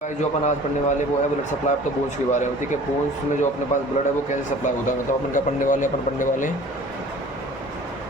भाई जो अपन आज पढ़ने वाले वो है blood supply of the bones के बारे में। ठीक है, बोन्स में जो अपने पास ब्लड है वो कैसे सप्लाई होता है, मतलब अपन क्या पढ़ने वाले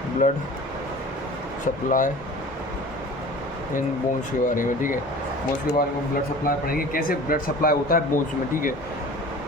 ब्लड सप्लाई इन बोन्स के बारे में। ठीक है, बोन्स के बारे में ब्लड सप्लाई पढ़ेंगे, कैसे ब्लड सप्लाई होता है बोन्स में। ठीक है,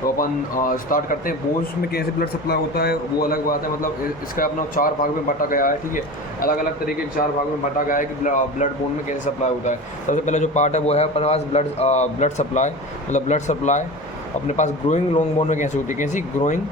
तो अपन स्टार्ट करते हैं। बोन्स में कैसे ब्लड सप्लाई होता है वो अलग बात है, मतलब इसका अपना 4 भाग में बांटा गया है। ठीक है, अलग अलग तरीके के 4 भाग में बांटा गया है कि ब्लड बोन में कैसे सप्लाई होता है। सबसे पहले जो पार्ट है वो है अपने पास ब्लड सप्लाई, मतलब ब्लड सप्लाई अपने पास ग्रोइंग लॉन्ग बोन में कैसे होती है, कैसी ग्रोइंग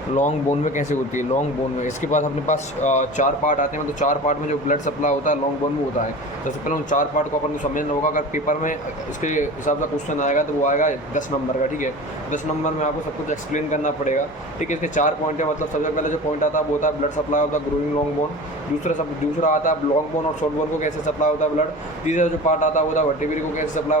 लॉन्ग बोन में कैसे होती है, लॉन्ग बोन में। इसके बाद अपने पास 4 पार्ट आते हैं, मतलब 4 पार्ट में जो ब्लड सप्लाई होता है लॉन्ग बोन में होता है। सबसे पहले उन 4 पार्ट को अपन को समझना होगा। अगर पेपर में इसके हिसाब से क्वेश्चन आएगा तो वो आएगा 10 नंबर का। ठीक है, 10 नंबर में आपको सब कुछ एक्सप्लेन करना पड़ेगा। ठीक है, इसके 4 पॉइंट है, मतलब सबसे पहले जो पॉइंट आता है वो होता है ब्लड सप्लाई होता है ग्रोइंग लॉन्ग बोन। दूसरा आता है लॉन्ग बोन और शॉर्ट बोन को कैसे सप्लाई होता है ब्लड। तीसरा जो पार्ट आता है वो होता है वर्टिब्री को कैसे सप्लाई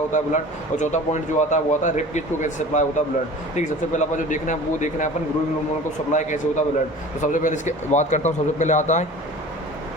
होता है ब्लड। और चौथा पॉइंट जो आता है वो आता है रिब केज को कैसे सप्लाई होता है ब्लड। ठीक है, सबसे पहले अपन जो देखना है वो देखना है अपन ग्रोइंग लॉन्ग बोन को सप्लाई कैसे होता है ब्लड। तो सबसे पहले इसके बात करता हूँ। सबसे पहले आता है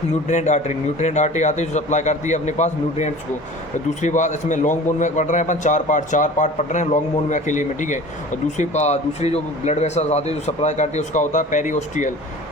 न्यूट्रिएंट आर्टरी। न्यूट्रिएंट आर्टरी आती है जो सप्लाई करती है अपने पास न्यूट्रिएंट्स को। तो दूसरी बात इसमें लॉन्ग बोन में पढ़ रहे हैं अपन 4 पार्ट पढ़ रहे हैं लॉन्ग बोन में अकेले में। ठीक है, और दूसरी जो ब्लड वेसल्स आती है जो सप्लाई करती है उसका होता है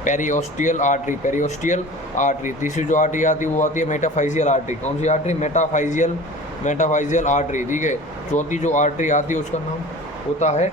पेरिओस्टियल आर्टरी। तीसरी जो आर्टरी आती है वो आती है मेटाफाइजियल आर्टरी। कौन सी आर्टरी? Metaphyseal artery. ठीक है, चौथी जो आर्टरी आती है उसका नाम होता है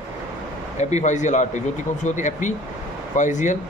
एपीफाइजियल आर्टरी। चौथी कौन सी होती है? एपीफाइजियल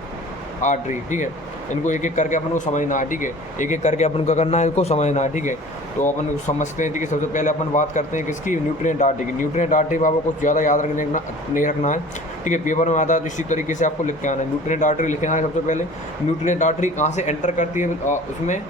आर्टरी। ठीक है, इनको एक एक करके अपन को समझना है। ठीक है, एक एक करके अपन को करना है, इनको समझना है। ठीक है, तो अपन समझते हैं। ठीक है, सबसे पहले अपन बात करते हैं किसकी? न्यूट्रिएंट आर्टरी की। न्यूट्रिएंट आर्टरी पर आपको कुछ ज़्यादा याद नहीं रखना है। ठीक है, पेपर में आता है तो इसी तरीके से आपको लिख के आना है। न्यूट्रिएंट आर्टरी लिखना है सबसे पहले। न्यूट्रिएंट आर्टरी कहाँ से एंटर करती है उसमें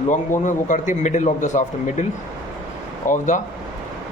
लॉन्ग बोन में? वो करती है मिडिल ऑफ द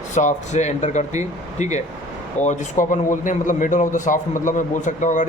शाफ्ट से एंटर करती है। ठीक है, और जिसको अपन बोलते हैं मतलब मिडल ऑफ द शाफ्ट, मतलब मैं बोल सकता हूँ अगर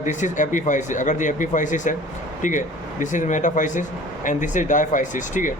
दिस इज एपीफाइसिस, अगर ये एपीफाइसिस है। ठीक है, this is metaphysis and this is diaphysis. ठीक है,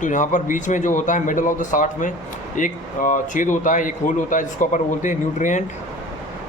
तो यहाँ पर बीच में जो होता है मिडल ऑफ द शाफ्ट में एक छेद होता है, एक होल होता है जिसको अपन बोलते हैं न्यूट्रिएंट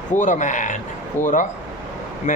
फोरामेन,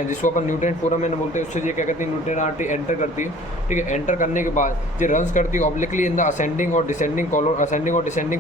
जिसको अपन न्यूट्रिएंट फोरामेन बोलते हैं। उससे ये क्या कहते हैं? न्यूट्रिएंट आर्टरी एंटर करती है। ठीक है, एंटर करने के बाद ये रन्स करती है ऑब्लिकली इन द असेंडिंग और डिसेंडिंग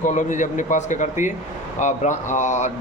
कॉलम में। जब अपने पास क्या करती है?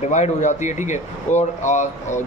डिवाइड हो जाती है। ठीक है, और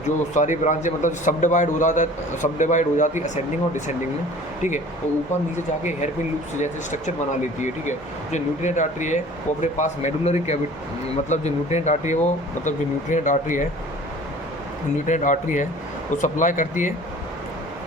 जो सारी ब्रांचें मतलब सब डिवाइड हो जाती है असेंडिंग और डिसेंडिंग में। ठीक है, और ऊपर नीचे जाके हेयरपिन लूप से जैसे स्ट्रक्चर बना लेती है। ठीक है, जो न्यूट्रिएंट आर्टरी है वो अपने पास मेडुलरी कैविटी, मतलब जो न्यूट्रिएंट आर्टरी है वो सप्लाई करती है।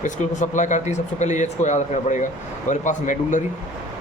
इसको सप्लाई करती है, सबसे पहले ये इसको याद रखना पड़ेगा। हमारे पास मेडुलरी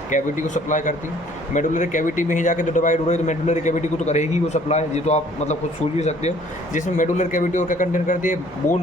कैविटी को सप्लाई करती है। मेडुलरी कैविटी में ही जाके तो डिवाइड हो रही है, तो मेडुलरी कैविटी को तो करेगी वो सप्लाई। ये तो आप मतलब खुद सोच भी सकते हो। जिसमें मेडुलरी कैविटी और क्या कंटेन करती है? बोन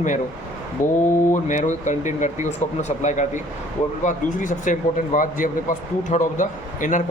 मैरो कंटेन करती है, उसको अपना सप्लाई करती है। और अपने पास दूसरी सबसे इंपॉर्टेंट बात, ये अपने पास 2/3 ऑफ द इनर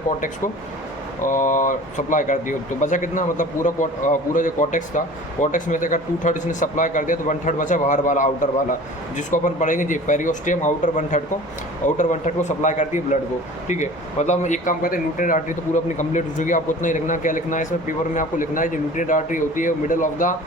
कॉर्टेक्स को और सप्लाई कर दी। तो बचा कितना? मतलब पूरा जो कॉर्टेक्स था, कॉर्टेक्स में से अगर 2/3 इसने सप्लाई कर दिया तो 1/3 बचा बाहर वाला, आउटर वाला, जिसको अपन पढ़ेंगे जी पेरिओस्टियम। आउटर वन थर्ड को सप्लाई करती है ब्लड को। ठीक है, मतलब एक काम करते हैं, न्यूट्रिएंट आर्टरी तो पूरा अपनी कंप्लीट हो चुकी है। आपको उतना ही लिखना, क्या लिखना है इसमें पेपर में आपको लिखना है जो न्यूट्रिएंट आर्टरी होती है मिडल ऑफ द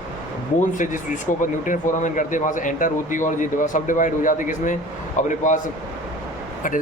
बोन से, जिसको अपन न्यूट्रिएंट फोरामेन करते हैं, वहाँ से एंटर होती है और ये सब डिवाइड हो जाती है किसमें? अपने पास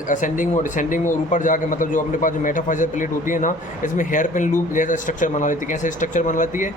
असेंडिंग में और डिसेंडिंग में। और ऊपर जाके मतलब जो अपने पास जो मेटाफाइजियल प्लेट होती है ना, इसमें हेयर पिन लूप जैसा स्ट्रक्चर बना लेती है। कैसे स्ट्रक्चर बना लेती है?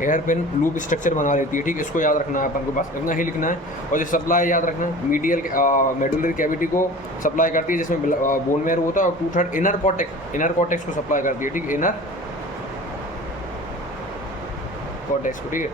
हेयर पिन लूप स्ट्रक्चर बना लेती है। ठीक है, इसको याद रखना है अपन को, बस इतना ही लिखना है। और जो सप्लाई याद रखना है, मेडुलरी कैविटी को सप्लाई करती है जिसमें बोन मैरो होता है, और 2/3 इनर कॉर्टेक्स को सप्लाई करती है। ठीक है, इनर कॉर्टेक्स को। ठीक है,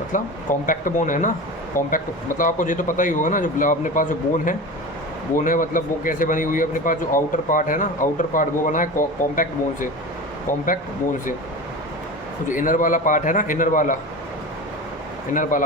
मतलब कॉम्पैक्ट बोन है ना, कॉम्पैक्ट मतलब आपको ये तो पता ही होगा ना, जो अपने पास जो बोन है मतलब वो कैसे बनी हुई है? अपने पास जो आउटर पार्ट है ना, आउटर पार्ट वो बना है कॉम्पैक्ट बोन से। तो जो इनर वाला पार्ट है ना, इनर वाला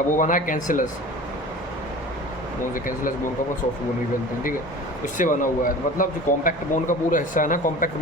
वो बना है कैंसिलस बोन से। कैंसिलस बोन का सॉफ्ट बोन भी बोलते हैं। ठीक है, उससे बना हुआ है। मतलब जो कॉम्पैक्ट बोन का पूरा हिस्सा है ना, कॉम्पैक्ट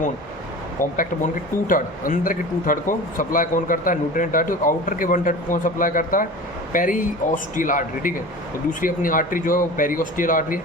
बोन के 2/3 अंदर के 2/3 को सप्लाई कौन करता है? Nutrient artery. और आउटर के 1/3 को कौन सप्लाई करता है? पेरिओस्टियल आर्टरी। ठीक है, तो दूसरी अपनी आर्टरी जो है वो पेरिओस्टियल आर्टरी है।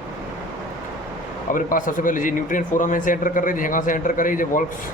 अपने पास सबसे पहले ये न्यूट्रिएंट फोरामेन से एंटर कर रही है, जहाँ से एंटर करी? जो वोल्फ्स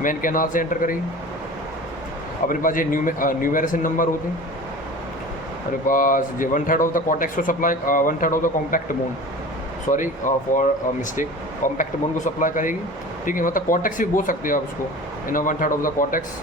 मैन कैनाल से एंटर करी। अपने पास ये न्यूमेरेशन नंबर होते हैं। अपने पास ये 1/3 ऑफ द कॉर्टेक्स को supply, 1/3 of the compact bone sorry for mistake, compact bone को सप्लाई करेगी, ठीक है। मतलब कॉर्टेक्स भी बोल सकते हैं आप इसको, इन 1/3 ऑफ द कॉर्टेक्स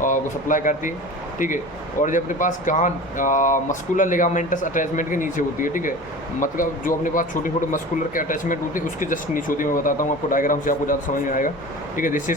को सप्लाई करती है, ठीक है। और जब अपने पास कहाँ मस्कुलर लिगामेंटस अटैचमेंट के नीचे होती है, ठीक है। मतलब जो अपने पास छोटे छोटे मस्कुलर के अटैचमेंट होते हैं उसके जस्ट नीचे होती है। मैं बताता हूँ आपको डायग्राम से, आपको ज़्यादा समझ में आएगा, ठीक है। This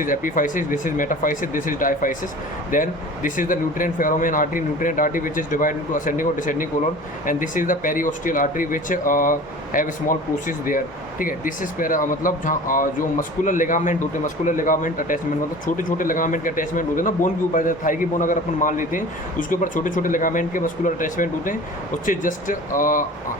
is epiphysis, this is metaphysis, this is diaphysis, then this is the nutrient foramen artery, nutrient artery which is divide into ascending और descending colon, and this is the periosteal artery which have small process there, ठीक है। This is मतलब जहाँ जो muscular ligament होते हैं, muscular ligament attachment मतलब छोटे छोटे लिगामेंट के अटैचमेंट होते हैं ना बोन के ऊपर, थाई की बोन अगर अपन मान लेते हैं उसके ऊपर छोटे छोटे लिगामेंट के मस्कुलर अटैचमेंट होते हैं, उससे जस्ट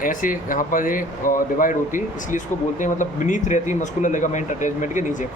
ऐसे यहाँ पर ये डिवाइड होती है, इसलिए इसको बोलते हैं मतलब बीनीथ रहती है मस्कुलर लिगामेंट अटैचमेंट के नीचे।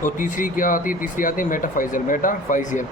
तो तीसरी क्या आती है, तीसरी आती है मेटाफाइजियल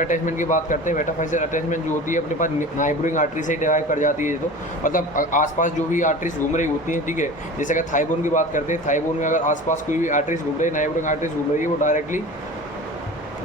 अटैचमेंट की बात करते हैं। मेटाफाइजियल अटैचमेंट जो होती है अपने पास नाइबरिंग आर्टरी से डिवाइड कर जाती है, तो मतलब आसपास जो भी आर्टरीज घूम रही होती हैं, ठीक है। जैसे अगर थाई बोन की बात करते हैं, थाई बोन में अगर आसपास कोई भी आर्टरीज घूम रही है, नाइबरिंग आर्टरीज घूम रही है, वो डायरेक्टली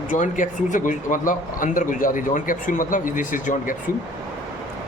जॉइंट कैप्सूल से मतलब अंदर घुस जाती है। जॉइंट कैप्सूल मतलब दिस इज जॉइंट कैप्सूल,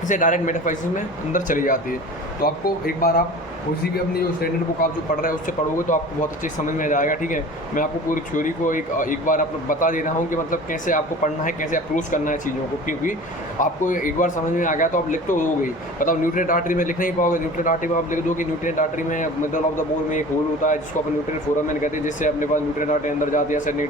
इसे डायरेक्ट मेटाफाइसिस में अंदर चली जाती है। तो आपको एक बार आप उसी भी अपनी जो स्टैंडर्ड बुक आप जो पढ़ रहे हैं उससे पढ़ोगे तो आपको बहुत अच्छे समझ में आ जाएगा, ठीक है। मैं आपको पूरी थ्योरी को एक बार आप बता दे रहा हूँ कि मतलब कैसे आपको पढ़ना है, कैसे अप्रोच करना है चीज़ों को, क्योंकि आपको एक बार समझ में आ गया तो आप लिख तो दोगे ही। मतलब न्यूट्रिएंट आर्टरी में लिख नहीं पाओगे, न्यूट्रिएंट आर्टरी में आप लिख दो कि न्यूट्रिएंट आर्टरी में मिडल ऑफ द बोन में एक होल होता है जिसको अपन न्यूट्रिएंट फोरामेन कहते हैं, जिससे अपने पास न्यूट्रिएंट आर्टरी अंदर जाती है, असेंडिंग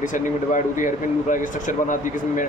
डिसेंडिंग में डिवाइड होती है, हेयरपिन लूप लाइक स्ट्रक्चर बनाती है, किसमें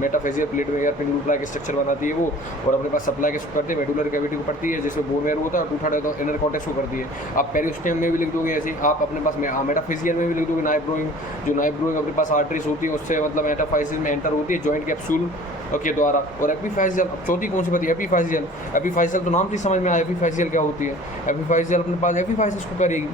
मेटाफेसियल प्लेट में हेयरपिन लूप लाइक स्ट्रक्चर बनाती है वो, और अपने पास सप्लाई किसको करती है, मेडुलर कैविटी को पड़ती है, जिसमें बोन वेयर होता है, और 2/3 इनर कॉर्टेक्स को करती है। आप पेरिस्टियम में भी लिख दोगे ऐसे, आप अपने पास मेटाफिजियल में भी लिख दोगे नाइब्रोइंग, जो नाइब्रोइंग अपने पास आर्टरीज होती है उससे मतलब मेटाफाइसिस में एंटर होती है जॉइंट कैप्सूल के द्वारा। और एपीफाइजियल, अब चौथी कौन सी बात है, एपीफाइजियल तो नाम से समझ में आया एपीफाइजियल क्या होती है। एपीफाइजियल अपने पास एपीफाइसिस को करेगी।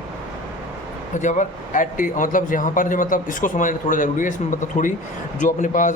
जहाँ पर मतलब यहाँ पर जो मतलब इसको समझना थोड़ा ज़रूरी है, इसमें मतलब थोड़ी जो अपने पास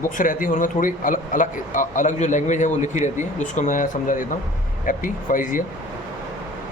बुक्स रहती है उनमें थोड़ी अलग जो लैंग्वेज है वो लिखी रहती है, जिसको मैं समझा देता हूँ। एपीफाइजियल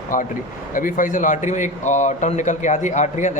आर्टरी, एपीफाइजियल आर्टरी में एक टर्म निकल के आती है आर्टरियल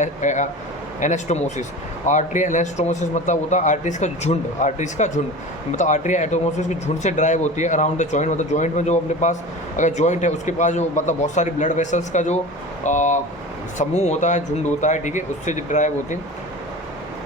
एनास्टोमोसिस। आर्टरियल एनास्टोमोसिस मतलब होता है आर्टरीज का झुंड, मतलब आर्टरियल एनास्टोमोसिस के झुंड से ड्राइव होती है अराउंड द जॉइंट। मतलब जॉइंट में जो अपने पास अगर जॉइंट है उसके पास जो मतलब बहुत सारी ब्लड वेसल्स का जो समूह होता है, झुंड होता है, ठीक है, उससे ड्राइव होती है।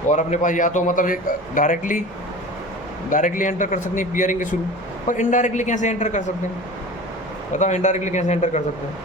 और अपने पास या तो मतलब डायरेक्टली एंटर कर सकते हैं पियरिंग के थ्रू, पर इनडायरेक्टली कैसे एंटर कर सकते हैं, बताओ इनडायरेक्टली कैसे एंटर कर सकते हैं,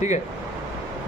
ठीक है।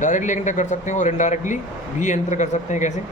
डायरेक्टली एंटर कर सकते हैं और इनडायरेक्टली भी एंटर कर सकते हैं, कैसे,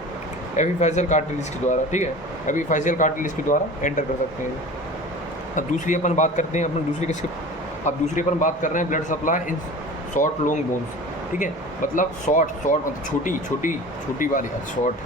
एपीफाइजियल कार्टिलेज के द्वारा, ठीक है। एपीफाइजियल कार्टिलेज के द्वारा एंटर कर सकते हैं। अब दूसरी अपन बात करते हैं, दूसरी अपन बात कर रहे हैं blood supply in short long bones, ठीक है। मतलब शॉर्ट मतलब छोटी वाली, शॉर्ट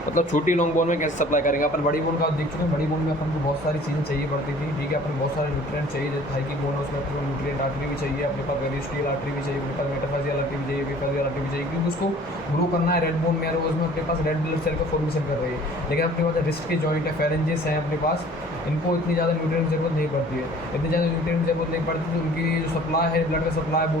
मतलब छोटी लॉन्ग बोन में कैसे सप्लाई करेंगे। अपन बड़ी बोन का देख चुके हैं, बड़ी बोन में अपन को बहुत सारी चीज़ें चाहिए पड़ती थी, ठीक है। अपन बहुत सारे न्यूट्रिएंट चाहिए, जैसे थाई की बोन है उसमें अपने न्यूट्रिएंट आर्टरी भी चाहिए, अपने पास पेरिस्टियल आर्टरी भी चाहिए, अपने पास मेटाफाइजियल आर्टरी भी चाहिए, एपीफाइजियल आर्टरी भी चाहिए, क्योंकि उसको ग्रो करना है। रेड बोन में उसमें अपने पास रेड ब्लड सेल का फॉर्मेशन कर रही है, लेकिन अपने पास रिस्ट के जॉइंट है, फेरेंजेस हैं अपने पास, इनको इतनी ज़्यादा न्यूट्रिएंट ज़रूरत नहीं पड़ती है, इतनी ज़्यादा न्यूट्रिएंट ज़रूरत नहीं पड़ती, तो उनकी जो सप्लाई है ब्लड का सप्लाई वो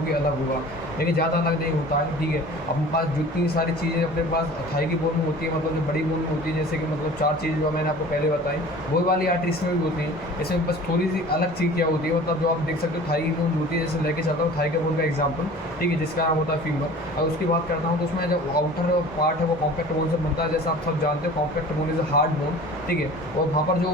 भी अलग होगा, लेकिन ज़्यादा अलग नहीं होता है, ठीक है। अपने पास जितनी सारी चीज़ें अपने पास थाई की बोन में होती है, मतलब जो बड़ी बोन में होती है, जैसे कि मतलब 4 चीज़ें जो मैंने आपको पहले बताई, वो वाली आर्टरीज में भी होती है। इसमें बस थोड़ी सी अलग चीज़ क्या होती है, मतलब जो आप देख सकते हो थाई की बोन होती है, जैसे लेके चलता हूँ थाई के बोन का एग्जाम्पल, ठीक है, जिसका नाम होता है फीमर। अगर उसकी बात करता हूँ तो उसमें जो आउटर पार्ट है वो कॉम्पैक्ट बोन से बनता है, जैसा आप सब जानते हो compact bone is hard bone, ठीक है। और वहाँ पर जो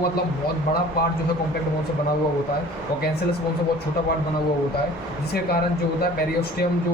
मतलब बहुत बड़ा पार्ट जो है कॉम्पैक्ट बोन से बना हुआ होता है, और कैंसरस बोन से बहुत छोटा पार्ट बना हुआ होता है, जिसके कारण जो होता है पेरियोस्टियम जो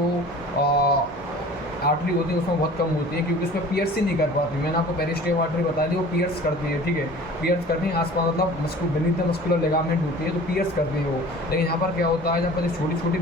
आर्टरी होती है उसमें बहुत कम होती है, क्योंकि उसमें पियर्स ही नहीं कर पाती। मैंने आपको पेरिस्टियम आर्टरी बता दी, वो पियर्स करती है, ठीक है, पियर्स करती है आसपास, मतलब बेनीथ द मस्कुलर लिगामेंट होती है तो पियर्स करती है वो। लेकिन यहाँ पर क्या होता है, जब पर छोटी छोटी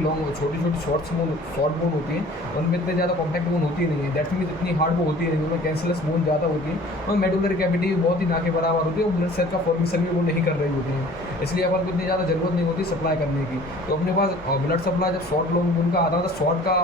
शॉर्ट बोन होती है, उनमें इतने ज़्यादा कॉम्पैक्ट बोन होती नहीं है, दैट मीन्स इतनी हार्ड वो होती नहीं, उनमें कैंसरस बोन ज़्यादा होती है, और मेडुलर कैविटी भी बहुत ही ना के बराबर होती है, और ब्लड सेल का फॉर्मेशन भी वो नहीं कर रही होती है, इसलिए अपन को इतनी ज़्यादा ज़रूरत नहीं होती सप्लाई करने की। तो अपने पास ब्लड सप्लाई जब शॉर्ट लॉन्ग बोन का आता है, तो शॉर्ट का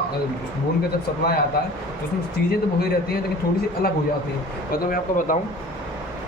बोन का जब सप्लाई आता है तो उसमें चीज़ें तो वही रहती हैं, लेकिन थोड़ी सी अलग हो जाती हैं। तो मैं आपको बताऊं,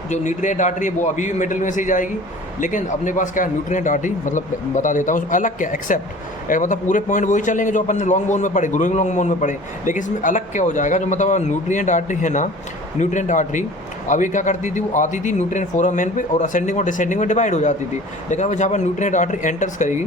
जो न्यूट्रिएंट आर्टरी है वो अभी भी मिडल में से ही जाएगी, लेकिन अपने पास क्या है न्यूट्रिएंट आर्टरी, मतलब बता देता हूँ अलग क्या, एक्सेप्ट मतलब पूरे पॉइंट वही चलेंगे जो अपन ने लॉन्ग बोन में पढ़े, ग्रोइंग लॉन्ग बोन में पढ़े, लेकिन इसमें अलग क्या हो जाएगा, जो मतलब न्यूट्रिएंट आर्टरी है ना, न्यूट्रिएंट आर्टरी अभी क्या करती थी, वो आती थी न्यूट्रिएंट फोरामेन पे और असेंडिंग और डिसेंडिंग में डिवाइड हो जाती थी। लेकिन अब जहाँ पर न्यूट्रिएंट आर्टरी एंटर्स करेगी,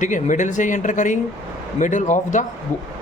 ठीक है, मिडिल से ही एंटर करेंगी, middle of the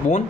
bone.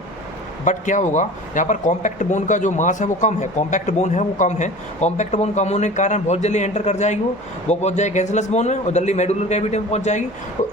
But क्या होगा, यहाँ पर कॉम्पैक्ट बोन का जो मास है वो कम है, कॉम्पैक्ट बोन है वो कम है। कॉम्पैक्ट बोन कम होने के कारण बहुत जल्दी एंटर कर जाएगी, वो पहुँच जाएगी कैंसरस बोन में और जल्दी मेडुलर कैविटी में पहुँच जाएगी। तो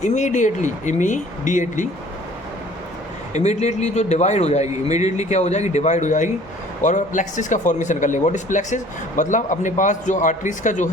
इमीडिएटली जो डिवाइड हो जाएगी, इमीडिएटली क्या हो जाएगी, डिवाइड हो जाएगी और प्लेक्सिस का फॉर्मेशन कर ले। व्हाट इज प्लेक्सिस, मतलब अपने पास जो आर्टरीज का जो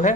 है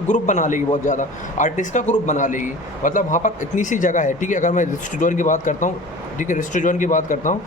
ग्रुप बना लेगी, बहुत ज़्यादा आर्टरीज का ग्रुप बना लेगी। मतलब वहाँ पर इतनी सी जगह है, ठीक है। अगर मैं रिस्ट जॉइंट की बात करता हूँ, ठीक है, रिस्ट जॉइंट की बात करता हूँ,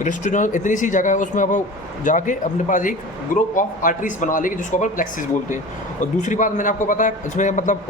रिस्ट जॉइंट इतनी सी जगह है, उसमें अब जाके अपने पास एक ग्रुप ऑफ आर्टरीज बना लेगी जिसको अपन प्लेक्सिस बोलते हैं। और दूसरी बात मैंने आपको बताया, इसमें मतलब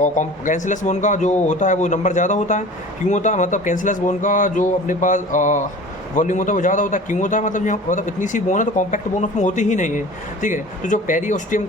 कैंसरस बोन का जो होता है वो नंबर ज़्यादा होता है। क्यों होता है, मतलब कैंसरस बोन का जो अपने पास वॉल्यूम होता है वो ज़्यादा होता है। क्यों होता है, मतलब इतनी सी बोन है तो कॉम्पैक्ट बोन उसमें होती ही नहीं है, ठीक है। तो जो पेरियोस्टियम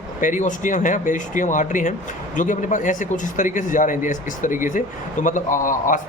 आर्टरी हैं जो कि अपने पास ऐसे कुछ इस तरीके से जा रही थी, इस तरीके से, तो मतलब आस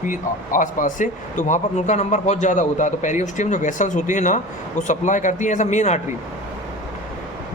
पास से, तो वहाँ पर उनका नंबर बहुत ज़्यादा होता है। तो पेरियोस्टियम जो वेसल्स होती हैं ना, वो सप्लाई करती हैं as a main artery,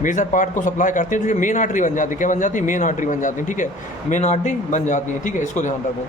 major part को सप्लाई करते हैं, जो मेन आर्टरी बन जाती है। क्या बन जाती है, मेन आर्टरी बन जाती है, ठीक है, मेन आर्टरी बन जाती है, ठीक है। इसको ध्यान रखो,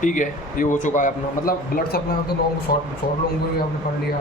ठीक है। ये हो चुका है अपना, मतलब ब्लड सप्लाई में तो लॉन्ग शॉर्ट लॉन्ग भी आपने पढ़ लिया।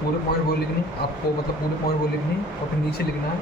पूरे पॉइंट वो लिखनी आपको, मतलब पूरे पॉइंट वो लिखनी और फिर नीचे लिखना है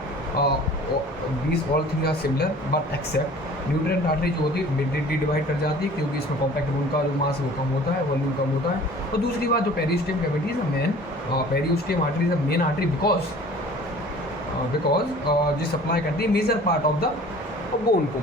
these all things are similar but except nutrient artery जो होती है इमीडिएटली डिवाइड कर जाती है, क्योंकि इसमें कॉम्पैक्ट बोन का जो मास है वो कम होता है, वॉल्यूम कम होता है। और दूसरी बात, जो periosteum cavity is a main, periosteum artery is a main artery because जो सप्लाई करती है major part of the bone को,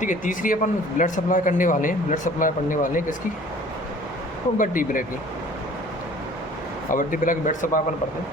ठीक है। तीसरी अपन ब्लड सप्लाई करने वाले हैं, ब्लड सप्लाई पढ़ने वाले हैं किसकी, तो वर्टिब्रा की। अब वर्टिब्रा की ब्लड सप्लाई अपन पढ़ते हैं।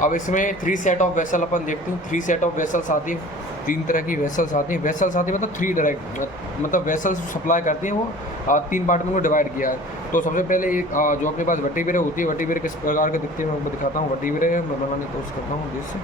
अब इसमें 3 सेट ऑफ वेसल अपन देखते हैं। 3 सेट ऑफ वेसल्स आती है, 3 तरह की वेसल्स आती हैं। वेसल्स आती है मतलब 3 डायरेक्ट, मतलब वेसल्स सप्लाई करती हैं, वो 3 पार्ट में उनको डिवाइड किया है। तो सबसे पहले एक जो अपने पास वर्टिब्रा होती है, वर्टिब्रा किस प्रकार के दिखती है मैं आपको दिखाता हूँ। वर्टिब्रा मैं बनाने की कोशिश करता हूँ, दिस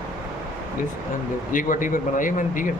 एंड दिस। एक वर्टिब्रा बनाई है मैंने, ठीक है,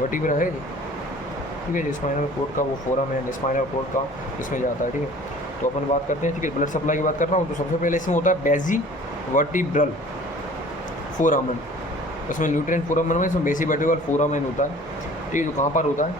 वर्टिब्रा है ये, ठीक है। स्पाइनल कोड का वो फोरम है, स्पाइनल कोड का इसमें जाता है, ठीक है। तो अपन बात करते हैं, ठीक है, ब्लड सप्लाई की बात कर रहा हूँ। तो सबसे पहले इसमें होता है बेसी वर्टिब्रल फोरामेन, इसमें न्यूट्रिएंट फोरामेन में इसमें बेसी वर्टिब्रल फोरामेन होता है, ठीक है। जो कहाँ पर होता है,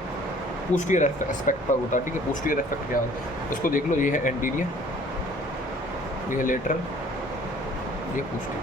पोस्टीरियर एस्पेक्ट पर होता है, ठीक है। पोस्टीरियर एस्पेक्ट क्या है इसको देख लो, ये है एंटीरियर, ये है लेटरल, ये पोस्टीरियर,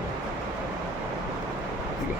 ठीक है।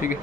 ठीक है,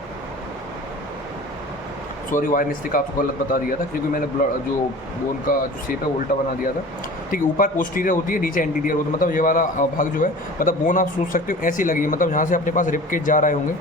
सॉरी वाई मिस्टेक आपको गलत बता दिया था, क्योंकि मैंने जो बोन का जो शेप है उल्टा बना दिया था, ठीक है। ऊपर पोस्टीरियर होती है, नीचे एंटीरियर होता है, मतलब ये वाला भाग जो है, मतलब बोन आप सोच सकते हो ऐसी लगी, मतलब यहाँ से अपने पास रिब केज जा रहे होंगे,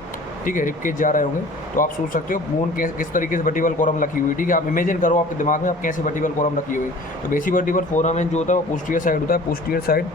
ठीक है, रिब केज जा रहे होंगे, तो आप सोच सकते हो बोन किस तरीके से वर्टिब्रल कॉलम रखी हुई, ठीक है। आप इमेजिन करो आपके दिमाग में आप कैसे वर्टिब्रल कॉलम रखी हुई। तो बेसी वर्टिब्रल फोरामेन जो होता है वो पोस्टीरियर साइड होता है, पोस्टीरियर साइड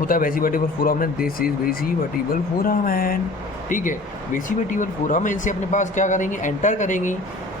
होता है बेसी वर्टिब्रल फोरामेन, दिस इज बेसी वर्टिब्रल फोरामेन, ठीक है। बेसी वर्टिब्रल फोरामेन से अपने पास क्या करेंगे, एंटर करेंगी,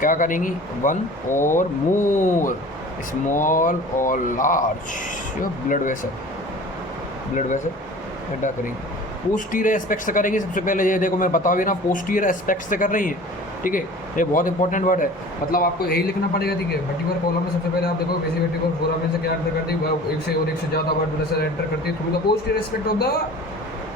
क्या करेंगी, वन और मोर स्मॉल और लार्ज ब्लड वेसल एंटर करेंगे। पोस्टीरियर एस्पेक्ट से करेंगे सबसे पहले, ये देखो मैं बता भी ना, पोस्टीरियर एस्पेक्ट से कर रही है, ठीक है। ये बहुत इंपॉर्टेंट वर्ड है, मतलब आपको यही लिखना पड़ेगा, ठीक है। वर्टिब्रल कॉलम में सबसे पहले आप देखो बेसी वर्टिब्रल फोरामेन से क्या एंटर करती है, एक से ज़्यादा वर्ड वेसल एंटर करती है through the posterior aspect of the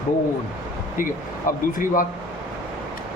bone, ठीक है। अब दूसरी बात,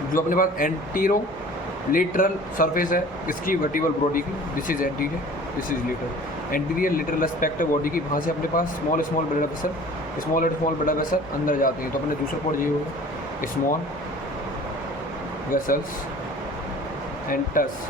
जो अपने पास एंटीरो लेटरल सरफेस है इसकी वर्टिब्रल बॉडी की, this is anterior, this is lateral. Anterior lateral aspect है बॉडी की, वहाँ से अपने पास स्मॉल ब्लड वेसल अंदर जाती हैं। तो अपने दूसरा पॉइंट ये होगा, small vessels enters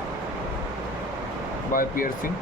by piercing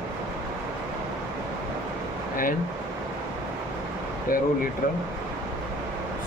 anterolateral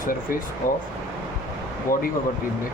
surface of body और वर्टिब्रे,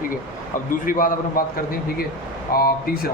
ठीक है। अब दूसरी बात अपन बात करते हैं, ठीक है। तीसरा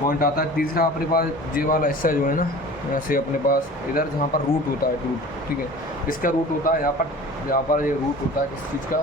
पॉइंट आता है, तीसरा अपने पास ये वाला हिस्सा जो है ना, ऐसे अपने पास इधर जहाँ पर रूट होता है, रूट, ठीक है, इसका रूट होता है यहाँ पर ये रूट होता है किस चीज़ का,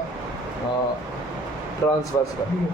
ट्रांसवर्स का, ठीक है।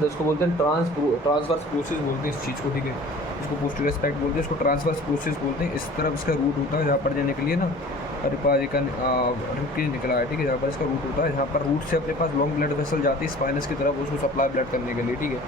तो इसको बोलते हैं ट्रांसवर्स प्रोसेस बोलते हैं इस चीज़ को, ठीक है। इसको पोस्टीरियर एस्पेक्ट बोलते हैं, इसको ट्रांसवर्स प्रोसेस बोलते हैं। इस तरफ इसका रूट होता है, यहाँ पर जाने के लिए ना अपने पास एक रिब निकला है, ठीक है, यहाँ पर इसका रूट होता है। यहाँ पर रूट से अपने पास लॉन्ग ब्लड वेसल जाती है स्पाइनस की तरफ, उसको सप्लाई ब्लड करने के लिए, ठीक है।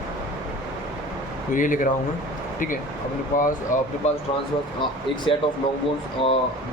तो ये लिख रहा हूँ मैं, ठीक है। अपने पास ट्रांसवर्स एक सेट ऑफ लॉन्ग बोन्स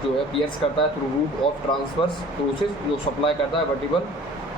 जो है पियर्स करता है through root of transverse process, जो सप्लाई करता है वर्टिकल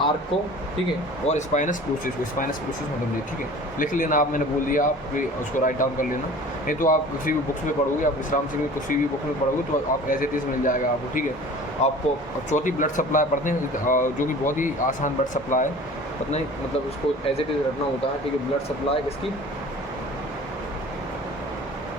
आर्क को, ठीक है, और स्पाइनस प्रोसेस को। स्पाइनस प्रोसेस मतलब ये, ठीक है, लिख लेना आप, मैंने बोल दिया, आप उसको राइट डाउन कर लेना। नहीं तो आप किसी भी बुक्स में पढ़ोगे, आप विश्राम सिंह में किसी भी बुक में पढ़ोगे तो आप एज इट इज़ मिल जाएगा आपको, ठीक है। आपको चौथी ब्लड सप्लाई पढ़ते हैं जो कि बहुत ही आसान ब्लड सप्लाई है, पता नहीं मतलब उसको एज इट इज़ रखना होता है, ठीक है। ब्लड सप्लाई किसकी,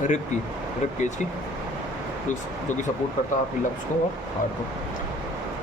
रिब केज की, जो कि सपोर्ट करता है आपकी लंग्स को और हार्ट को।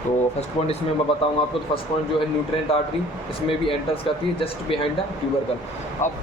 तो फर्स्ट पॉइंट इसमें मैं बताऊंगा आपको। तो फर्स्ट पॉइंट जो है न्यूट्रिएंट आर्टरी, इसमें भी एंटर्स करती है जस्ट बिहाइंड द ट्यूबरकल। आप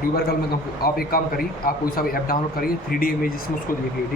ट्यूबरकल में आप एक काम करिए, आप कोई सा भी ऐप डाउनलोड करिए, 3D इमेजेस में उसको देखिए,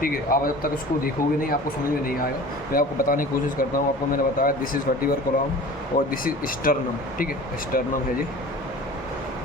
ठीक है। आप जब तक उसको देखोगे नहीं आपको समझ में नहीं आएगा। मैं आपको बताने की कोशिश करता हूँ। आपको मैंने बताया दिस इज़ वर्टिकल कॉलम और दिस इज स्टर्नम, ठीक है, स्टर्नम है जी,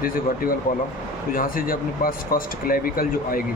दिस इज वर्टिकल कॉलम। तो यहाँ से जब अपने पास फर्स्ट क्लेविकल जो आएगी,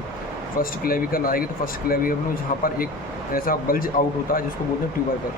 फर्स्ट क्लेविकल आएगी, तो फर्स्ट क्लेविकल में जहाँ पर एक ऐसा बल्ज आउट होता है जिसको बोलते हैं ट्यूबरकल,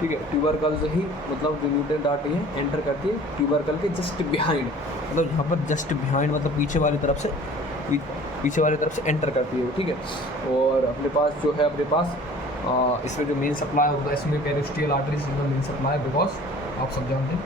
ठीक है। ट्यूबरकल से ही मतलब जो न्यूट्रिएंट आर्टरी है एंटर करती है ट्यूबरकल के जस्ट बिहाइंड, मतलब यहाँ पर जस्ट बिहाइंड मतलब पीछे वाली तरफ से एंटर करती है, ठीक है। और अपने पास जो है इसमें जो मेन सप्लाई होता है, इसमें पेरिस्टियल आर्टरी से मेन सप्लाई, बिकॉज आप सब जानते हैं।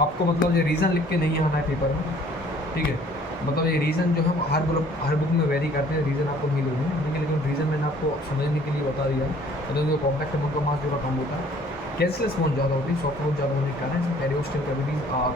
आपको मतलब ये रीज़न लिख के नहीं आना है पेपर में, ठीक है। मतलब ये रीज़न जो है हर बुक में वेरी करते हैं, रीज़न आपको नहीं लेने, लेकिन रीज़न मैंने आपको समझने के लिए बता दिया। मतलब जो कॉम्पैक्ट बोन का मास जो कम होता है, कैंसलेस बोन ज़्यादा होती है, सॉफ्ट बोन ज़्यादा होने के कारण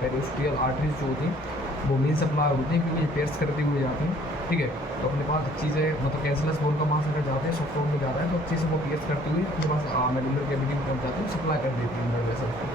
पेरिस्टियल आर्टरीज जो होती है वो मेन सप्लाई होती है, क्योंकि ये पेयर्स करती हुई जाती हैं, ठीक है। तो अपने पास अच्छी से मतलब कैंसलेस बोन का मास अगर जाते हैं सॉफ्ट बोन में जाता है तो अच्छी से वो पेयर्स करती हुई अपने पास मेडुलर कैविटी में पहुँच जाती है, सप्लाई कर देती है ब्लड वेसल्स को।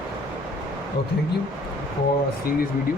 तो thank you for seeing this video,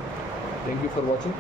thank you for watching,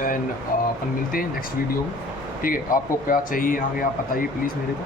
and अपन मिलते हैं नेक्स्ट वीडियो में, ठीक है। आपको क्या चाहिए आगे आप बताइए प्लीज़ मेरे को।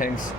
थैंक्स।